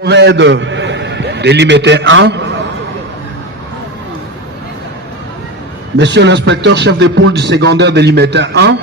Provède délimité 1. Monsieur l'inspecteur chef des poules du secondaire délimité 1.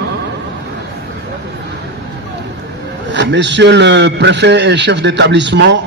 Monsieur le préfet et chef d'établissement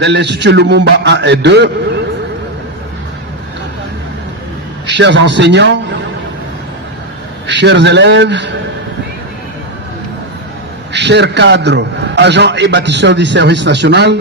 de l'Institut Lumumba 1 et 2. Chers enseignants, chers élèves, chers cadres, agents et bâtisseurs du service national,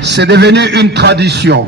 c'est devenu une tradition.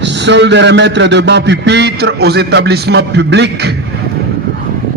Seuls de remettre de bancs pupitres aux établissements publics,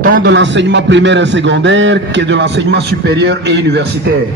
tant de l'enseignement primaire et secondaire que de l'enseignement supérieur et universitaire.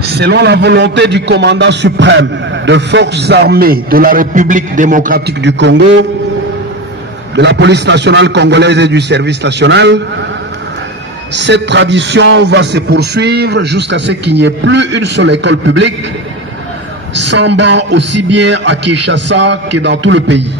Selon la volonté du commandant suprême des forces armées de la République démocratique du Congo, de la police nationale congolaise et du service national, cette tradition va se poursuivre jusqu'à ce qu'il n'y ait plus une seule école publique sans banc aussi bien à Kinshasa que dans tout le pays.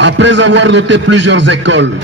Après avoir doté plusieurs écoles,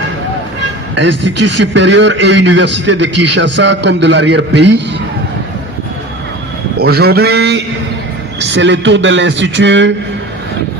instituts supérieurs et universités de Kinshasa comme de l'arrière-pays, aujourd'hui, c'est le tour de l'Institut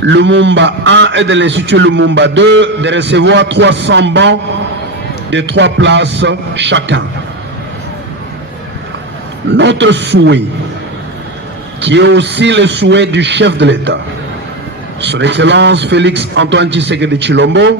Lumumba 1 et de l'Institut Lumumba 2 de recevoir 300 bancs de 3 places chacun. Notre souhait, qui est aussi le souhait du chef de l'État, Son Excellence Félix Antoine Tshisekedi Tshilombo,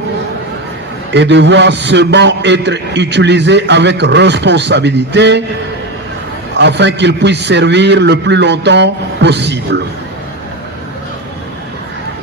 est de voir ce banc être utilisé avec responsabilité afin qu'il puisse servir le plus longtemps possible.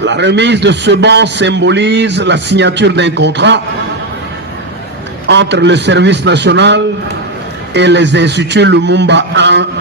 La remise de ce banc symbolise la signature d'un contrat entre le service national et les instituts Lumumba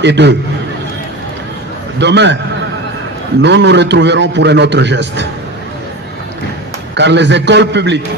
1 et 2. Demain, nous nous retrouverons pour un autre geste. Car les écoles publiques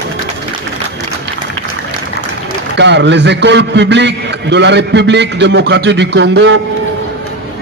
de la République démocratique du Congo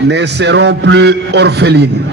ne seront plus orphelines.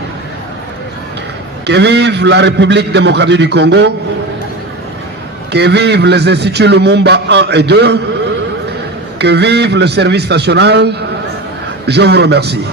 Que vive la République démocratique du Congo, que vivent les instituts Lumumba 1 et 2, que vive le service national. Je vous remercie.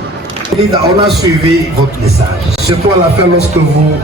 On a suivi votre message, surtout à la fin lorsque vous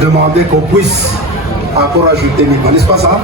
demandez qu'on puisse encore ajouter 1000 bancs, n'est-ce pas ça?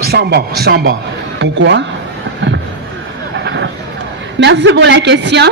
100 bancs, 100 bancs. Pourquoi? Merci pour la question.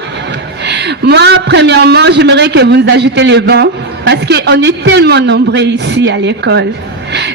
Moi, premièrement, j'aimerais que vous nous ajoutez les bancs parce qu'on est tellement nombreux ici à l'école.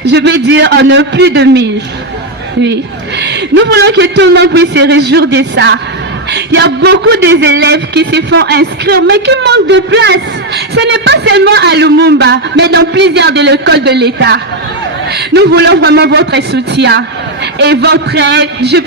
Je veux dire, on a plus de 1000. Oui. Nous voulons que tout le monde puisse se réjouir de ça. Il y a beaucoup des élèves qui se font inscrire, mais qui manquent de place. Ce n'est pas seulement à Lumumba, mais dans plusieurs de l'école de l'État. Nous voulons vraiment votre soutien et votre aide. Je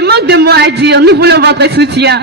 manque de mots à dire. Nous voulons votre soutien.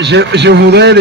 Je voudrais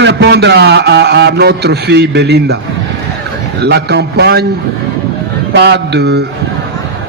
répondre à notre fille Belinda. La campagne, pas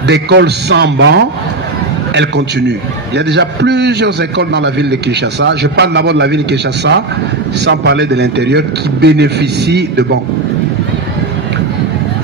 d'école sans banc, elle continue. Il y a déjà plusieurs écoles dans la ville de Kinshasa. Je parle d'abord de la ville de Kinshasa, sans parler de l'intérieur, qui bénéficient de bancs.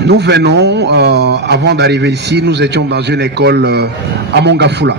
Nous venons, avant d'arriver ici, nous étions dans une école à Mongafula.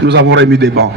Nous avons remis des bancs.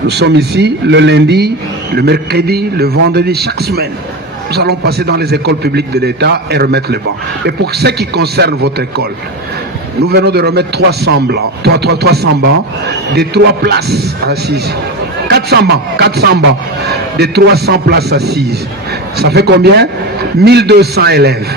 Nous sommes ici le lundi, le mercredi, le vendredi, chaque semaine. Nous allons passer dans les écoles publiques de l'État et remettre les bancs. Et pour ce qui concerne votre école, nous venons de remettre 300 bancs de 3 places assises. 400 bancs de 300 places assises. Ça fait combien? 1200 élèves.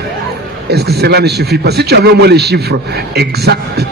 Est-ce que cela ne suffit pas? Si tu avais au moins les chiffres exacts,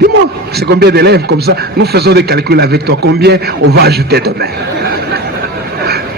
dis-moi, c'est combien d'élèves? Comme ça, nous faisons des calculs avec toi. Combien on va ajouter demain?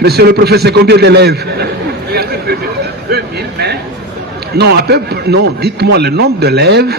Monsieur le préfet, c'est combien d'élèves? Non, non, dites-moi le nombre d'élèves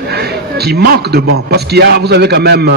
qui manquent de bancs. Parce qu'il y a, vous avez quand même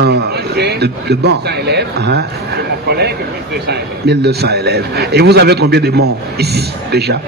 de bancs. 1200 élèves. Mon collègue, 1200 élèves. 1200 élèves. Et vous avez combien de bancs ici, déjà?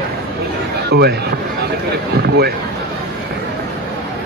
Ouais.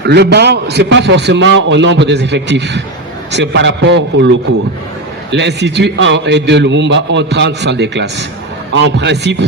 Le banc, ce n'est pas forcément au nombre des effectifs, c'est par rapport aux locaux. L'Institut 1 et 2 Lumumba ont 30 salles de classe. En principe,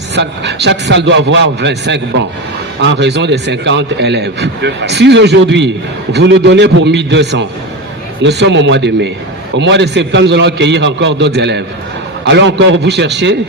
chaque salle doit avoir 25 bancs. en raison des 50 élèves. Si aujourd'hui, vous nous donnez pour 1200, nous sommes au mois de mai. Au mois de septembre, nous allons accueillir encore d'autres élèves. Allons encore vous chercher.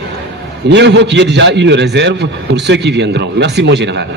Mieux vaut qu'il y ait déjà une réserve pour ceux qui viendront. Merci, mon général.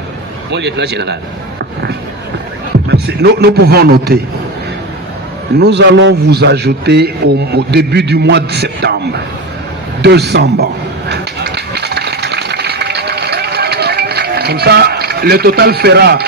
Mon lieutenant général. Merci. Nous pouvons noter. Nous allons vous ajouter au début du mois de septembre 200 bancs. Comme ça, le total fera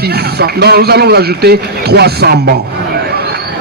600. Non, nous allons vous ajouter 300 bancs.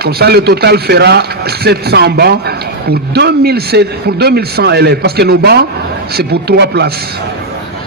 Comme ça, le total fera 700 bancs pour 2100 élèves. Parce que nos bancs, c'est pour 3 places.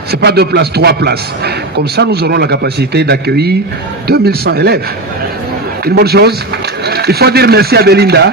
Ce n'est pas 2 places, 3 places. Comme ça, nous aurons la capacité d'accueillir 2100 élèves. Une bonne chose. Il faut dire merci à Belinda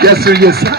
qui a souligné ça.